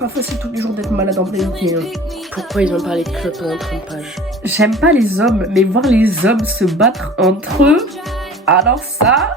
pas facile tous les jours d'être malade en réalité. Hein. Pourquoi ils ont parlé de club pendant 30 pages? J'aime pas les hommes, mais voir les hommes se battre entre eux, alors ça...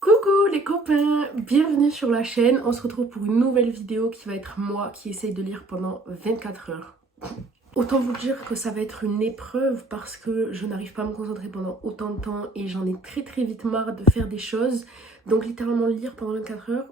Coucou les copains, bienvenue sur la chaîne. On se retrouve pour une nouvelle vidéo qui va être moi qui essaye de lire pendant 24 heures. Autant vous dire que ça va être une épreuve parce que je n'arrive pas à me concentrer pendant autant de temps et j'en ai très vite marre de faire des choses. Donc littéralement lire pendant 24 heures,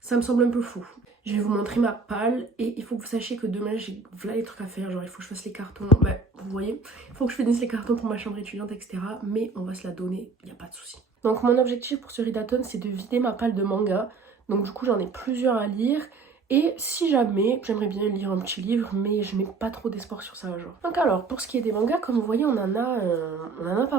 ça me semble un peu fou. Je vais vous montrer ma palle et il faut que vous sachiez que demain j'ai voilà les trucs à faire. Genre il faut que je fasse les cartons, bah, vous voyez, il faut que je finisse les cartons pour ma chambre étudiante, etc. Mais on va se la donner, il n'y a pas de souci. Donc mon objectif pour ce readathon c'est de vider ma palle de manga. Donc du coup j'en ai plusieurs à lire. Et si jamais, j'aimerais bien lire un petit livre, mais je n'ai pas trop d'espoir sur ça, genre. Donc alors, pour ce qui est des mangas, comme vous voyez, on en a pas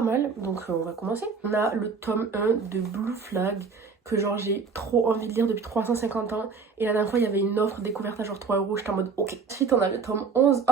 mal, donc on va commencer. On a le tome 1 de Blue Flag, que genre j'ai trop envie de lire depuis 350 ans. Et la dernière fois, il y avait une offre découverte à genre 3 €, j'étais en mode ok. Ensuite, on a le tome 11,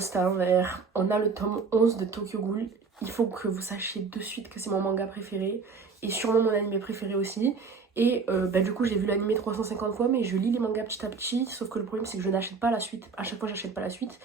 c'était un verre. On a le tome 11 de Tokyo Ghoul. Il faut que vous sachiez de suite que c'est mon manga préféré, et sûrement mon anime préféré aussi. Et du coup j'ai vu l'anime 350 fois, mais je lis les mangas petit à petit. Sauf que le problème c'est que je n'achète pas la suite. À chaque fois j'achète pas la suite.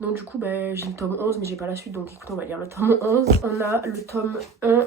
Donc du coup j'ai le tome 11 mais j'ai pas la suite. Donc écoute, on va lire le tome 11. On a le tome 1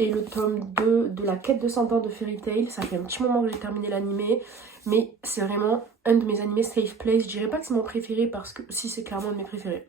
et le tome 2 de la quête de 100 ans de Fairy Tail. Ça fait un petit moment que j'ai terminé l'anime, mais c'est vraiment un de mes animés safe place. Je dirais pas que c'est mon préféré parce que si, c'est clairement un de mes préférés.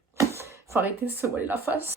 Faut arrêter de se voiler la face.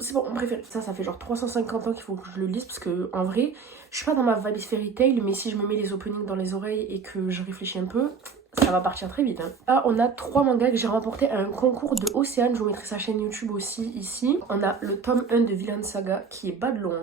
C'est bon, mon préféré. Ça fait genre 350 ans qu'il faut que je le lise parce que en vrai, je suis pas dans ma vibe Fairy Tail, mais si je me mets les openings dans les oreilles et que je réfléchis un peu, ça va partir très vite. Hein. Là, on a 3 mangas que j'ai remporté à un concours de Océane. Je vous mettrai sa chaîne YouTube aussi ici. On a le tome 1 de Villain Saga qui est pas de long.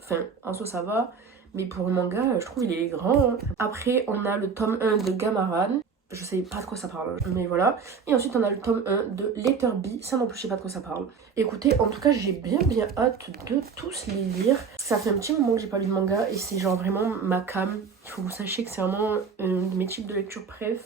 Enfin, en soi ça va, mais pour le manga, je trouve il est grand. Hein. Après, on a le tome 1 de Gamaran. Je sais pas de quoi ça parle, mais voilà. Et ensuite, on a le tome 1 de Letterby. Ça non plus, je sais pas de quoi ça parle. Écoutez, en tout cas, j'ai bien hâte de tous les lire. Ça fait un petit moment que j'ai pas lu de manga et c'est genre vraiment ma came. Il faut que vous sachiez que c'est vraiment un de mes types de lecture préf.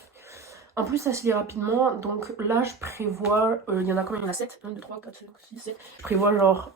En plus, ça se lit rapidement. Donc là, je prévois... il y en a combien? Il y en a 7. 1, 2, 3, 4, 5, 6, 7. Je prévois genre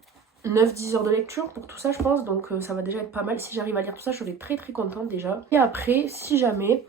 9-10 heures de lecture pour tout ça, je pense. Donc ça va déjà être pas mal. Si j'arrive à lire tout ça, je serai très contente déjà. Et après, si jamais...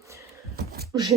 Je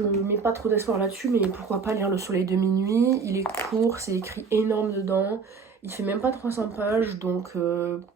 mets pas trop d'espoir là-dessus, mais pourquoi pas lire Le Soleil de minuit. Il est court, c'est écrit énorme dedans. Il fait même pas 300 pages, donc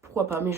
pourquoi pas. Mais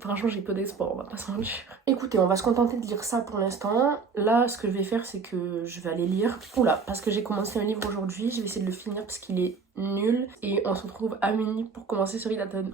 franchement, j'ai peu d'espoir, on va pas se mentir. Écoutez, on va se contenter de lire ça pour l'instant. Là, ce que je vais faire, c'est que je vais aller lire. Oula, parce que j'ai commencé un livre aujourd'hui. Je vais essayer de le finir parce qu'il est nul. Et on se retrouve à minuit pour commencer sur readathon.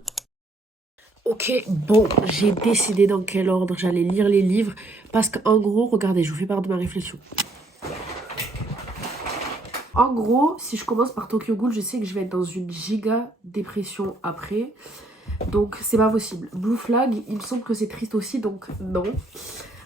Ok, bon, j'ai décidé dans quel ordre j'allais lire les livres. Parce qu'en gros, regardez, je vous fais part de ma réflexion. En gros, si je commence par Tokyo Ghoul, je sais que je vais être dans une giga dépression après. Donc, c'est pas possible. Blue Flag, il me semble que c'est triste aussi, donc non.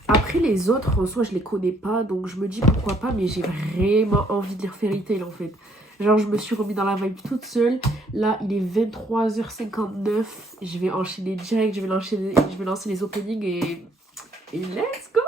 Après, les autres, en soi, je les connais pas. Donc, je me dis pourquoi pas, mais j'ai vraiment envie de lire Fairy Tail en fait. Genre, je me suis remis dans la vibe toute seule. Là, il est 23h59. Je vais enchaîner direct. Je vais lancer les openings et let's go!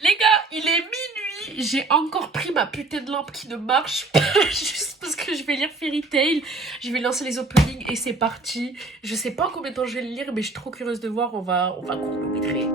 Les gars, il est minuit. J'ai encore pris ma putain de lampe qui ne marche pas. Juste parce que je vais lire Fairy Tail. Je vais lancer les openings et c'est parti. Je sais pas combien de temps je vais le lire, mais je suis trop curieuse de voir. On va chronométrer.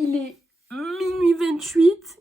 Il est minuit 28.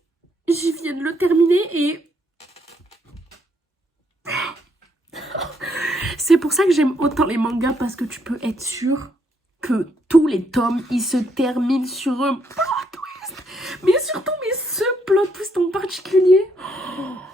J'y viens de le terminer et... C'est pour ça que j'aime autant les mangas, parce que tu peux être sûr que tous les tomes, ils se terminent sur un plot twist. Mais surtout, ce plot twist en particulier,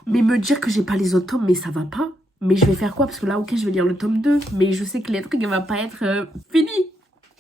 Mais me dire que j'ai pas les autres tomes, mais ça va pas. Mais je vais faire quoi? Parce que là, ok, je vais lire le tome 2. Mais je sais que l'intrigue, elle va pas être finie.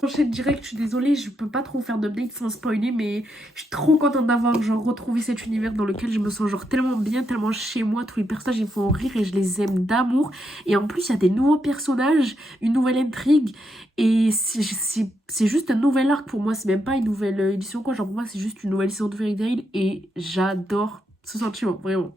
J'enchaîne direct, je suis désolée, je peux pas trop faire d'update sans spoiler, mais je suis trop contente d'avoir genre retrouvé cet univers dans lequel je me sens genre tellement bien, tellement chez moi. Tous les personnages ils font rire et je les aime d'amour. Et en plus, il y a des nouveaux personnages, une nouvelle intrigue. Et c'est juste un nouvel arc pour moi, c'est même pas une nouvelle édition quoi. Genre pour moi, c'est juste une nouvelle édition de Fairy Tail et j'adore ce sentiment, vraiment.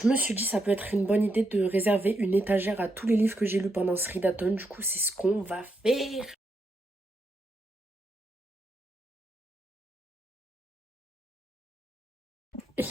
Je me suis dit ça peut être une bonne idée de réserver une étagère à tous les livres que j'ai lus pendant ce readathon. Du coup, c'est ce qu'on va faire.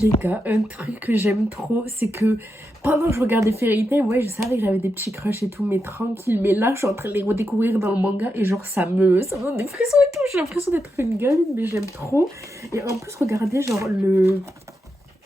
Les gars, un truc que j'aime trop, c'est que pendant que je regardais Fairy Tail, ouais, je savais que j'avais des petits crushs et tout, mais tranquille. Mais là, je suis en train de les redécouvrir dans le manga et genre, ça me donne des frissons et tout. J'ai l'impression d'être une gamine, mais j'aime trop. Et en plus, regardez, genre, le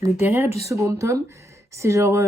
derrière du second tome, c'est genre,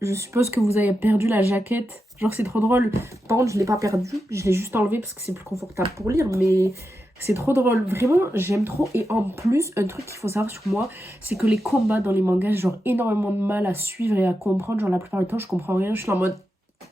je suppose que vous avez perdu la jaquette. Genre, c'est trop drôle. Par contre, je l'ai pas perdu, je l'ai juste enlevé parce que c'est plus confortable pour lire, mais... C'est trop drôle, vraiment j'aime trop. Et en plus, un truc qu'il faut savoir sur moi, c'est que les combats dans les mangas, j'ai genre énormément de mal à suivre et à comprendre. Genre la plupart du temps, je comprends rien, je suis en mode,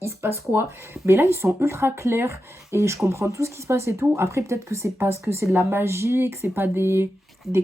il se passe quoi? Mais là, ils sont ultra clairs et je comprends tout ce qui se passe et tout. Après, peut-être que c'est parce que c'est de la magie, que c'est pas des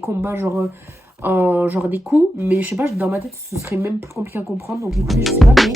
combats genre, genre des coups. Mais je sais pas, dans ma tête, ce serait même plus compliqué à comprendre. Donc écoutez, je sais pas, mais...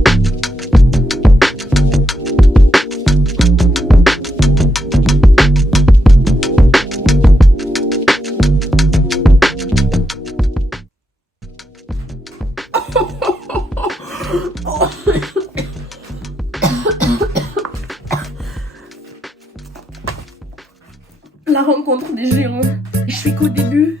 La rencontre des géants. Je suis qu'au début.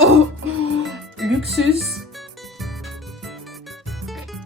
Oh, Luxus.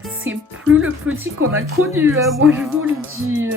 C'est plus le petit qu'on a connu, hein, moi je vous le dis.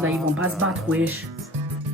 Bah, ils vont pas se battre, wesh.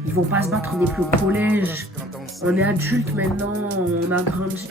Ils vont pas se battre, on est plus au collège. On est adulte maintenant, on a grandi.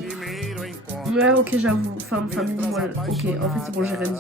Ouais, ok, j'avoue. Femme, famille, voilà. Ok, en fait, c'est bon, j'ai rien dit.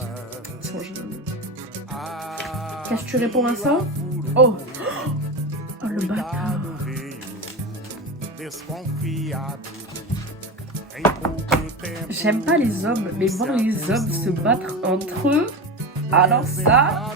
C'est bon, j'ai rien dit. Qu'est-ce que tu réponds à ça? Oh! Oh, le bâtard. J'aime pas les hommes, mais voir les hommes se battre entre eux, alors ça...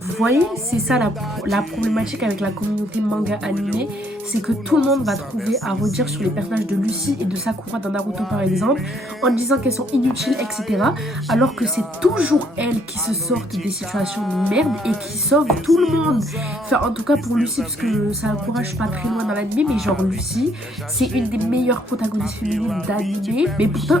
Vous voyez, c'est ça la problématique avec la communauté manga animé, c'est que tout le monde va trouver à redire sur les personnages de Lucy et de Sakura dans Naruto par exemple, en disant qu'elles sont inutiles, etc. Alors que c'est toujours elles qui se sortent des situations de merde et qui sauvent tout le monde. Enfin, en tout cas pour Lucy, parce que Sakura, je suis pas très loin dans l'animé, mais genre Lucy, c'est une des meilleures protagonistes féminines d'animé, mais pourtant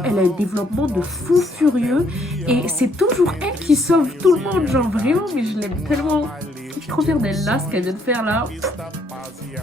elle a un développement de fou furieux et c'est toujours elle qui sauve tout le monde, genre vraiment. Mais je l'aime tellement. Je suis trop fière d'elle là, ce qu'elle vient de faire là.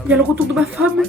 Il y a le retour de ma femme.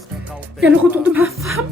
Il y a le retour de ma femme.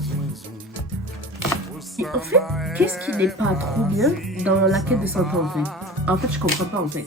Et en fait, qu'est-ce qui n'est pas trop bien dans la quête de Santa en fait? En fait, je comprends pas en fait.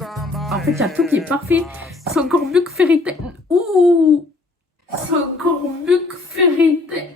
En fait, il y a tout qui est parfait. C'est encore mieux que Fairy Tail. Ouh! C'est encore mieux que Fairy Tail.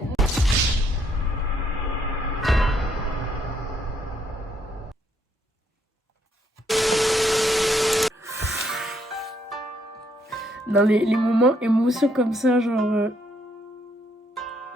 Dans les moments émotions comme ça, genre...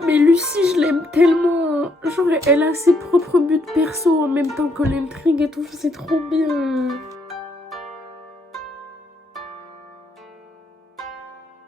Mais Lucy, je l'aime tellement. Genre, elle a ses propres buts perso en même temps que l'intrigue et tout. C'est trop bien.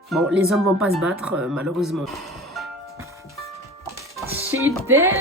Bon, les hommes vont pas se battre, malheureusement. She dead.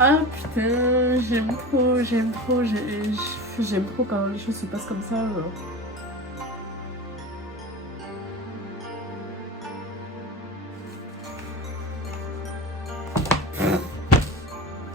Ah putain, j'aime trop quand les choses se passent comme ça. Genre.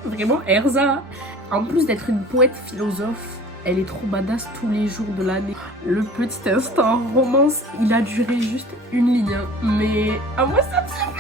Vraiment, Erza, en plus d'être une poète philosophe, elle est trop badass tous les jours de l'année. Le petit instant romance, il a duré juste une ligne, hein. Mais à moi ça me fait.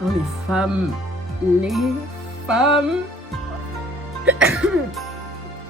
Oh, les femmes.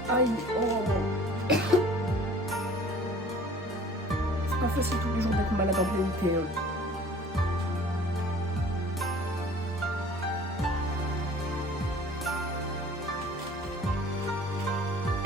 Aïe, oh. C'est pas facile tous les jours d'être malade en plein été.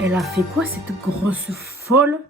Elle a fait quoi cette grosse folle?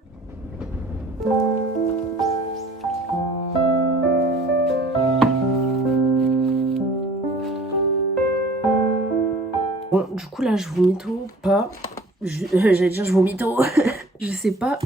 Bon, du coup là je vomito pas. J'allais dire je vomito. Je sais pas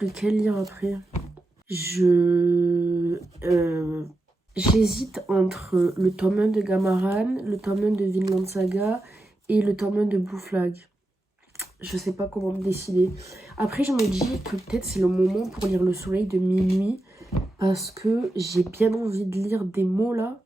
lequel lire après. J'hésite entre le tome 1 de Gamaran, le tome 1 de Vinland Saga et le tome 1 de Blue Flag. Je sais pas comment me décider. Après, je me dis que peut-être c'est le moment pour lire Le Soleil de minuit. Parce que j'ai bien envie de lire des mots là.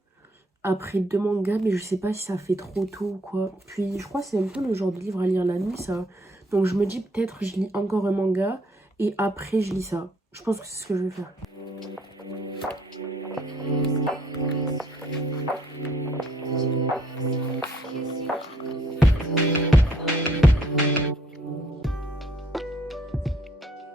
Après 2 mangas, mais je sais pas si ça fait trop tôt ou quoi. Puis je crois que c'est un peu le genre de livre à lire la nuit, ça. Donc je me dis peut-être je lis encore un manga. Et après je lis ça. Je pense que c'est ce que je vais faire.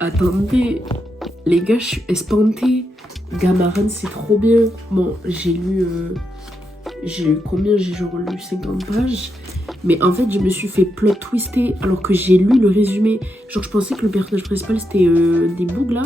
Attendez, les gars, je suis espantée. Gamaran, c'est trop bien. Bon, j'ai lu combien? J'ai genre lu 50 pages. Mais en fait, je me suis fait plot twister alors que j'ai lu le résumé. Genre, je pensais que le personnage principal, c'était des bougs là.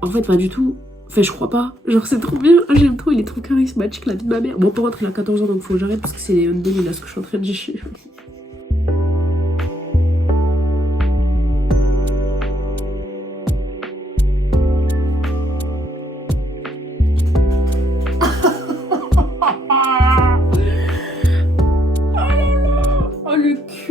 En fait, pas du tout. Enfin, je crois pas. Genre, c'est trop bien. J'aime trop, il est trop charismatique, la vie de ma mère. Bon, par contre, il a 14 ans, donc faut que j'arrête parce que c'est un délire là ce que je suis en train de dire.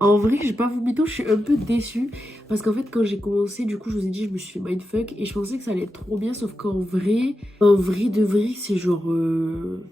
En vrai, j'ai pas vomito, je suis un peu déçue. Parce qu'en fait, quand j'ai commencé, du coup, je vous ai dit, je me suis fait mindfuck. Et je pensais que ça allait être trop bien. Sauf qu'en vrai, de vrai, c'est genre.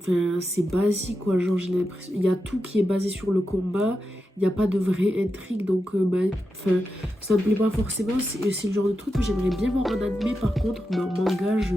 Enfin, c'est basique, quoi. Genre, j'ai l'impression. Il y a tout qui est basé sur le combat. Il n'y a pas de vraie intrigue. Donc, enfin, ça me plaît pas forcément. C'est le genre de truc que j'aimerais bien voir en animé. Par contre, mais en manga, je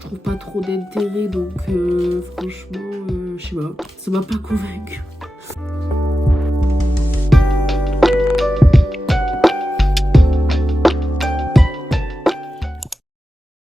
trouve pas trop d'intérêt. Donc, franchement, je sais pas. Ça m'a pas convaincue.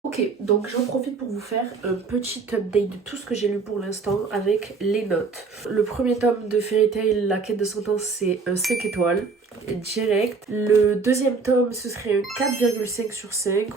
Ok, donc j'en profite pour vous faire un petit update de tout ce que j'ai lu pour l'instant avec les notes. Le premier tome de Fairy Tail, La quête de sentence, c'est un 5 étoiles, direct. Le deuxième tome, ce serait un 4,5 sur 5,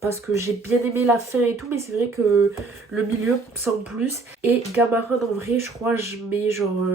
parce que j'ai bien aimé la fin et tout, mais c'est vrai que le milieu sans plus. Et Gamaran, en vrai, je crois je mets genre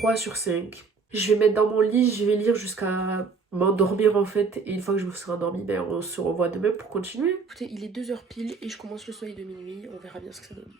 3 sur 5. Je vais mettre dans mon lit, je vais lire jusqu'à m'endormir en fait, et une fois que je me serai endormie, ben on se revoit demain pour continuer. Écoutez, il est 2h pile et je commence Le Soleil de minuit, on verra bien ce que ça donne.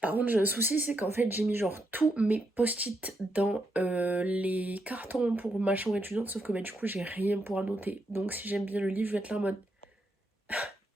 Par contre, j'ai un souci, c'est qu'en fait j'ai mis genre tous mes post-it dans les cartons pour ma chambre étudiante, sauf que ben, du coup j'ai rien pour annoter. Donc si j'aime bien le livre, je vais être là en mode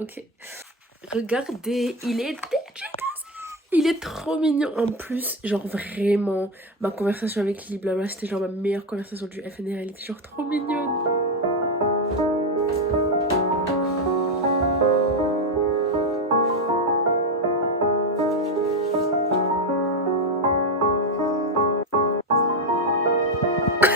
ok. Regardez, il est il est trop mignon en plus, genre vraiment, ma conversation avec Lily Blabla, c'était genre ma meilleure conversation du FNR, elle était genre trop mignonne.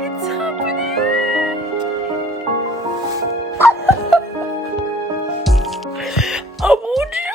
It's happening! Oh mon dieu!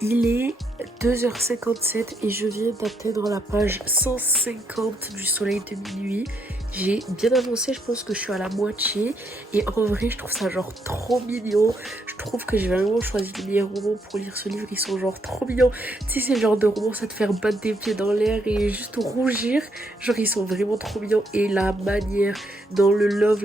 Il est 2h57 et je viens d'atteindre la page 150 du Soleil de minuit. J'ai bien avancé, je pense que je suis à la moitié. Et en vrai, je trouve ça genre trop mignon. Je trouve que j'ai vraiment choisi les meilleurs romans pour lire ce livre. Ils sont genre trop mignons. Tu sais, c'est le genre de roman, ça te fait battre des pieds dans l'air et juste rougir. Genre, ils sont vraiment trop mignons. Et la manière dans le love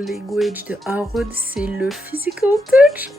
language de Aaron, c'est le physical touch.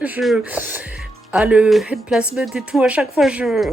Le head placement et tout, à chaque fois, genre,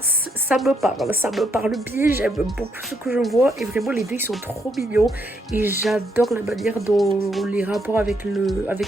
ça me parle bien, j'aime beaucoup ce que je vois et vraiment les deux ils sont trop mignons et j'adore la manière dont les rapports avec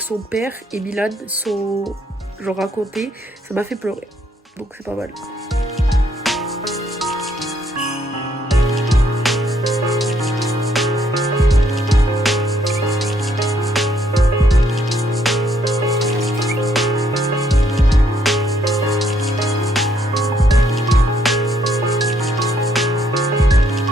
son père et Milan sont genre racontés, ça m'a fait pleurer, donc c'est pas mal.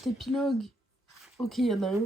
petit épilogue. Ok, il y en a un.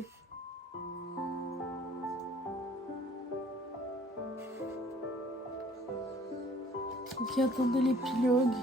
Ok, attendez l'épilogue.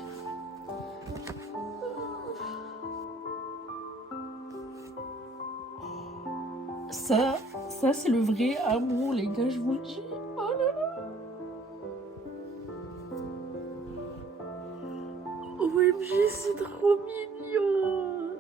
Ça c'est le vrai amour, les gars, je vous le dis. Oh là là. OMG, c'est trop mignon.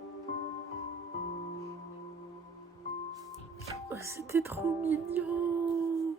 Oh, c'était trop mignon.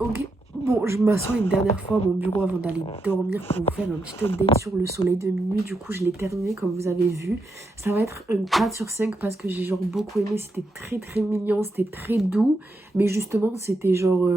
Ok, bon, je m'assois une dernière fois à mon bureau avant d'aller dormir pour vous faire un petit update sur le soleil de minuit. Du coup, je l'ai terminé comme vous avez vu. Ça va être un 4 sur 5 parce que j'ai genre beaucoup aimé. C'était très très mignon, c'était très doux. Mais justement, c'était genre...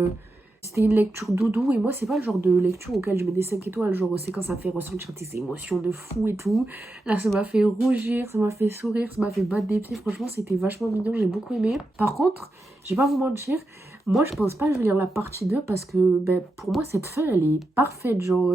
c'était une lecture doudou et moi, c'est pas le genre de lecture auquel je mets des 5 étoiles. Genre, c'est quand ça fait ressentir des émotions de fou et tout. Là, ça m'a fait rougir, ça m'a fait sourire, ça m'a fait battre des pieds. Franchement, c'était vachement mignon, j'ai beaucoup aimé. Par contre, je vais pas vous mentir... Moi, je pense pas que je vais lire la partie 2 parce que ben, pour moi, cette fin, elle est parfaite. Genre,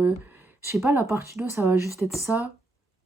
je sais pas, la partie 2 ça va juste être ça,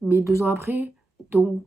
mais 2 ans après. Donc,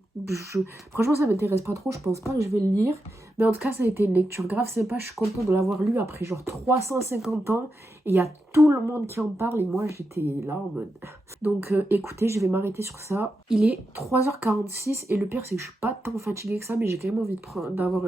franchement, ça m'intéresse pas trop. Je pense pas que je vais le lire. Mais en tout cas, ça a été une lecture grave sympa. Je suis contente de l'avoir lu après genre 350 ans. Et il y a tout le monde qui en parle. Et moi, j'étais là en mode... Donc, écoutez, je vais m'arrêter sur ça. Il est 3h46. Et le pire, c'est que je suis pas tant fatiguée que ça. Mais j'ai quand même envie d'avoir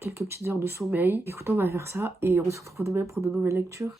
quelques petites heures de sommeil. Écoutez, on va faire ça. Et on se retrouve demain pour de nouvelles lectures.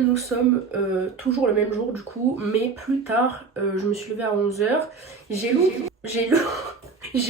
Nous sommes toujours le même jour du coup, mais plus tard, je me suis levée à 11h. J'ai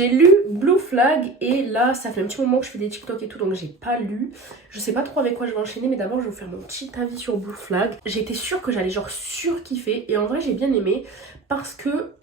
lu Blue Flag et là ça fait un petit moment que je fais des TikTok et tout donc j'ai pas lu. Je sais pas trop avec quoi je vais enchaîner mais d'abord je vais vous faire mon petit avis sur Blue Flag. J'étais sûre que j'allais genre surkiffer et en vrai j'ai bien aimé parce que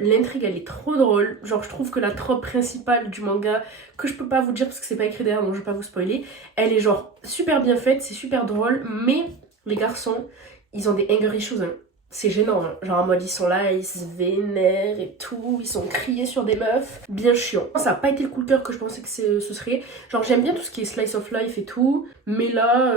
l'intrigue elle est trop drôle. Genre je trouve que la trope principale du manga, que je peux pas vous dire parce que c'est pas écrit derrière donc je vais pas vous spoiler, elle est genre super bien faite, c'est super drôle mais les garçons ils ont des anger issues hein. C'est gênant, hein. Genre en mode ils sont là, ils se vénèrent et tout, ils sont criés sur des meufs, bien chiant. Ça a pas été le coup de cœur que je pensais que ce serait. Genre j'aime bien tout ce qui est slice of life et tout, mais là,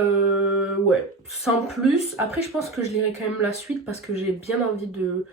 ouais, sans plus. Après je pense que je lirai quand même la suite parce que j'ai bien envie de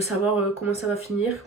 savoir comment ça va finir.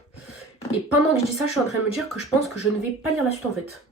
Et pendant que je dis ça, je suis en train de me dire que je pense que je ne vais pas lire la suite en fait.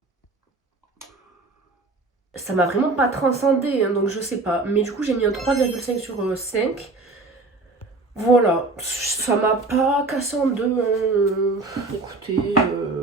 Ça m'a vraiment pas transcendé, hein, donc je sais pas. Mais du coup j'ai mis un 3,5 sur 5. Voilà, ça m'a pas cassé en deux. Écoutez,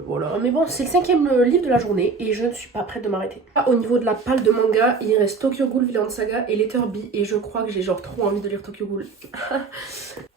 voilà. Mais bon, c'est le 5e livre de la journée et je ne suis pas prête de m'arrêter. Au niveau de la palle de manga, il reste Tokyo Ghoul, Vinland Saga et Letterby. Et je crois que j'ai genre trop envie de lire Tokyo Ghoul.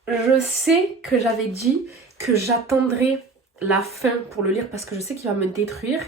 Je sais que j'avais dit que j'attendrais la fin pour le lire parce que je sais qu'il va me détruire.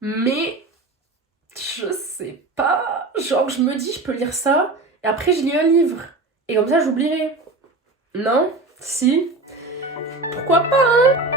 Mais je sais pas. Genre, je me dis, je peux lire ça et après je lis un livre. Et comme ça, j'oublierai. Non? Si? Pourquoi pas, hein?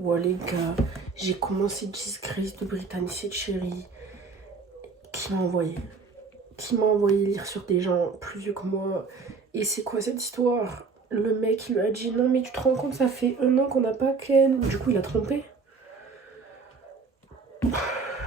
Ouais les gars, j'ai commencé Disgrace de Brittany Cherry. Qui m'a envoyé? Qui m'a envoyé lire sur des gens plus vieux que moi? Et c'est quoi cette histoire? Le mec il lui a dit non mais tu te rends compte ça fait 1 an qu'on n'a pas Ken. Du coup il a trompé.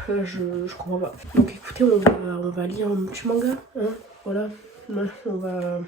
Je comprends pas. Donc écoutez on va lire un petit manga. Hein, voilà. Ouais, on va...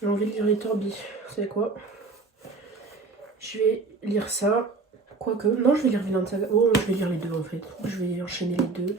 J'ai envie de lire Letterby. Vous savez quoi? Je vais lire ça. Quoique, non, je vais lire Vinland Saga. Oh, je vais lire les deux en fait. Je vais enchaîner les deux.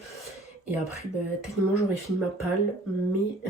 Et après, bah, techniquement, j'aurais fini ma palle. Mais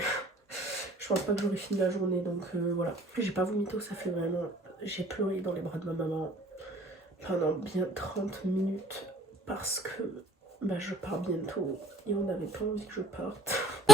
je Je pense pas que j'aurai fini la journée, donc voilà. J'ai pas vomito, ça fait vraiment... J'ai pleuré dans les bras de ma maman pendant bien 30 minutes parce que bah, je pars bientôt et on n'avait pas envie que je parte. I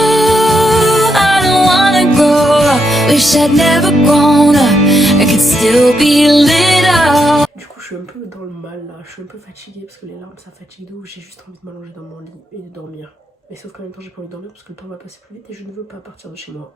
don't wanna grow up. Wish I'd never grown up. I could still be lit up. Du coup, je suis un peu dans le mal là. Je suis un peu fatiguée parce que les larmes ça fatigue de ouf. J'ai juste envie de m'allonger dans mon lit et de dormir. Mais sauf qu'en même temps, j'ai pas envie de dormir parce que le temps va passer plus vite et je ne veux pas partir de chez moi.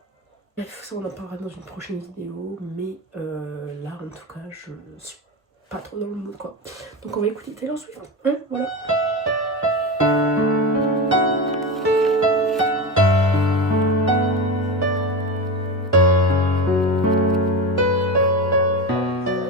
Bref, ça on en parlera dans une prochaine vidéo. Mais là, en tout cas, je suis pas trop dans le mood quoi. Donc on va écouter Taylor Swift. Hein, voilà.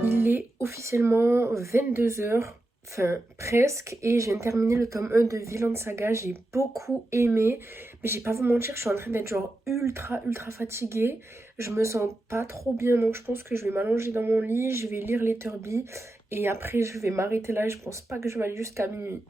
Il est officiellement 22h, enfin presque, et j'ai terminé le tome 1 de Vinland Saga. J'ai beaucoup aimé, mais j'ai pas vous mentir, je suis en train d'être genre ultra fatiguée. Je me sens pas trop bien, donc je pense que je vais m'allonger dans mon lit, je vais lire Letterby, et après je vais m'arrêter là. Je pense pas que je vais aller jusqu'à minuit.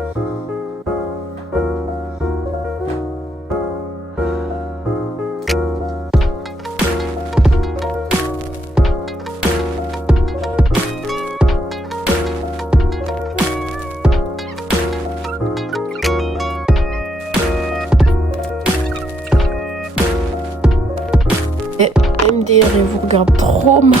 MDR, elle vous regarde trop mal.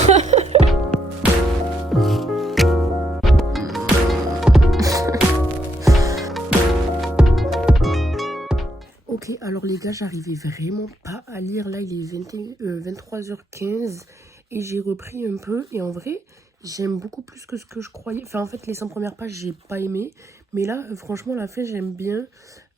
Ok, alors les gars, j'arrivais vraiment pas à lire. Là, il est 23h15 et j'ai repris un peu. Et en vrai, j'aime beaucoup plus que ce que je croyais. Enfin, en fait, les 100 premières pages, j'ai pas aimé. Mais là, franchement, la fin, j'aime bien.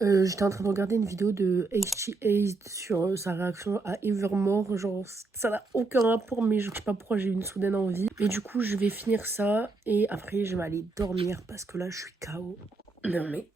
J'étais en train de regarder une vidéo de HT sur sa réaction à Evermore. Genre, ça n'a aucun rapport, mais je sais pas pourquoi j'ai eu une soudaine envie. Et du coup, je vais finir ça. Et après, je vais aller dormir parce que là, je suis KO. Non, mais...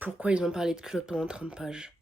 pourquoi ils ont parlé de culottes pendant 30 pages?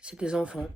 C'est des enfants.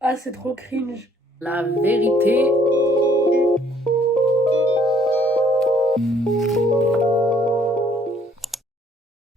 Ah, c'est trop cringe. La vérité...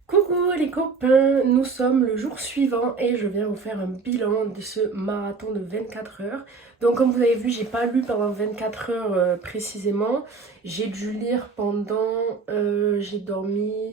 Coucou les copains, nous sommes le jour suivant et je viens vous faire un bilan de ce marathon de 24 heures. Donc comme vous avez vu, j'ai pas lu pendant 24 heures précisément. J'ai dû lire pendant... j'ai dormi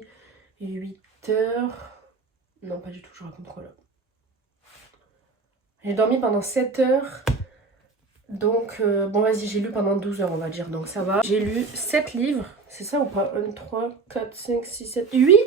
8 heures... Non, pas du tout, je raconte quoi là. J'ai dormi pendant 7 heures. Donc, bon vas-y, j'ai lu pendant 12 heures on va dire, donc ça va. J'ai lu 7 livres, c'est ça ou pas? 1, 3, 4, 5, 6, 7, 8.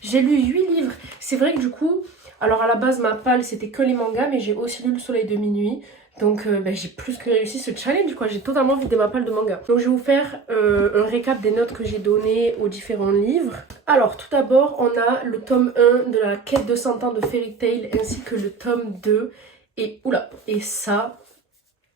J'ai lu 8 livres. C'est vrai que du coup, alors à la base ma palle c'était que les mangas, mais j'ai aussi lu Le Soleil de minuit. Donc j'ai plus que réussi ce challenge quoi, j'ai totalement vidé ma palle de manga. Donc je vais vous faire un récap des notes que j'ai données aux différents livres. Alors tout d'abord on a le tome 1 de la quête de 100 ans de Fairy Tail ainsi que le tome 2. Et oula, et ça...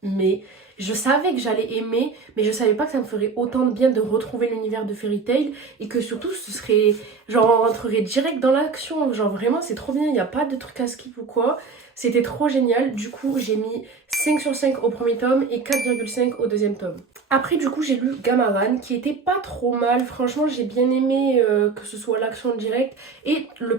Mais je savais que j'allais aimer, mais je savais pas que ça me ferait autant de bien de retrouver l'univers de Fairy Tail et que surtout ce serait, genre on rentrerait direct dans l'action, genre vraiment c'est trop bien, il n'y a pas de truc à skip ou quoi, c'était trop génial. Du coup j'ai mis 5 sur 5 au premier tome et 4,5 au deuxième tome. Après du coup j'ai lu Gamaran qui était pas trop mal, franchement j'ai bien aimé que ce soit l'action directe et le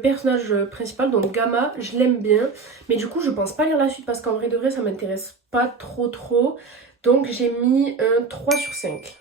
personnage principal, donc Gamma, je l'aime bien, mais du coup je pense pas lire la suite parce qu'en vrai de vrai ça m'intéresse pas trop, donc j'ai mis un 3 sur 5.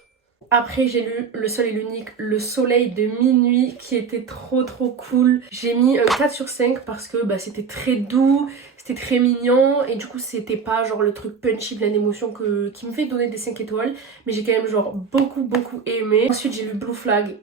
Après j'ai lu Le Seul et l'Unique, Le Soleil de minuit qui était trop cool. J'ai mis un 4 sur 5 parce que bah, c'était très doux, c'était très mignon et du coup c'était pas genre le truc punchy plein d'émotions qui me fait donner des 5 étoiles, mais j'ai quand même genre beaucoup aimé. Ensuite j'ai lu Blue Flag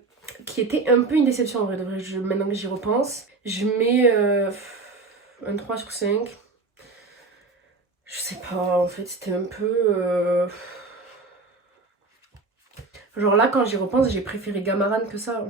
qui était un peu une déception en vrai de vrai, maintenant que j'y repense. Je mets un 3 sur 5. Je sais pas, en fait c'était un peu... Genre là quand j'y repense j'ai préféré Gamaran que ça.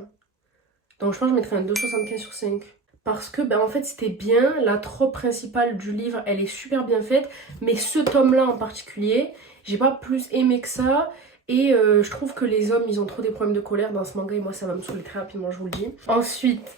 Donc je pense que je mettrais un 2,75 sur 5. Parce que ben en fait c'était bien, la trope principale du livre elle est super bien faite. Mais ce tome là en particulier, j'ai pas plus aimé que ça. Et je trouve que les hommes ils ont trop des problèmes de colère dans ce manga et moi ça va me saouler très rapidement, je vous le dis. Ensuite...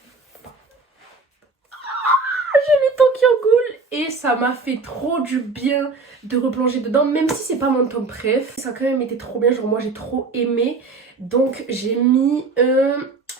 j'ai lu Tokyo Ghoul et ça m'a fait trop du bien de replonger dedans, même si c'est pas mon tome préf. Ça a quand même été trop bien, genre moi j'ai trop aimé. Donc j'ai mis un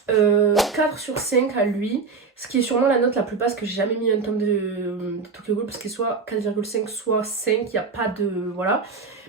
4 sur 5 à lui, ce qui est sûrement la note la plus basse que j'ai jamais mis un tome de Tokyo Ghoul, parce que soit 4,5 soit 5, il n'y a pas de... voilà.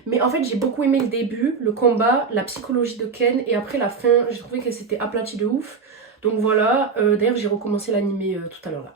Mais en fait j'ai beaucoup aimé le début, le combat, la psychologie de Ken, et après la fin, j'ai trouvé que c'était aplati de ouf. Donc voilà, d'ailleurs j'ai recommencé l'animé tout à l'heure là.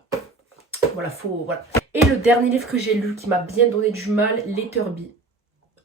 Voilà, voilà. Et le dernier livre que j'ai lu qui m'a bien donné du mal, Letterby.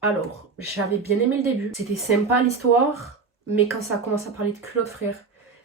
Alors, j'avais bien aimé le début, c'était sympa l'histoire, mais quand ça a commencé à parler de culottes, frère,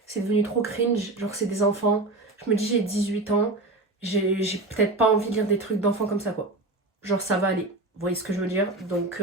c'est devenu trop cringe, genre c'est des enfants. Je me dis j'ai 18 ans, j'ai peut-être pas envie de lire des trucs d'enfants comme ça quoi. Genre ça va aller, vous voyez ce que je veux dire. Donc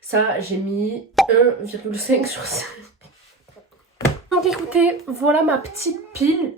ça j'ai mis 1,5 sur 5. Donc écoutez, voilà ma petite pile.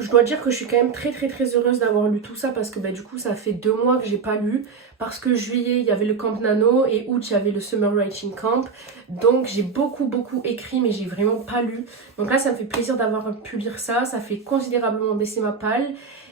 Je dois dire que je suis quand même très heureuse d'avoir lu tout ça parce que du coup ça fait 2 mois que j'ai pas lu, parce que juillet il y avait le camp Nano et août il y avait le Summer Writing Camp, donc j'ai beaucoup écrit mais j'ai vraiment pas lu. Donc là ça me fait plaisir d'avoir pu lire ça, ça fait considérablement baisser ma palle.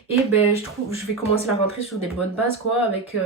Et je trouve que je vais commencer la rentrée sur des bonnes bases quoi, avec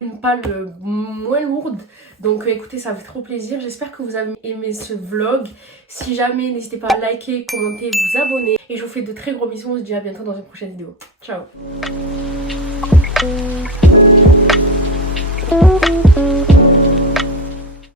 une palle moins lourde. Donc écoutez, ça fait trop plaisir. J'espère que vous avez aimé ce vlog. Si jamais, n'hésitez pas à liker, commenter, vous abonner. Et je vous fais de très gros bisous. On se dit à bientôt dans une prochaine vidéo. Ciao.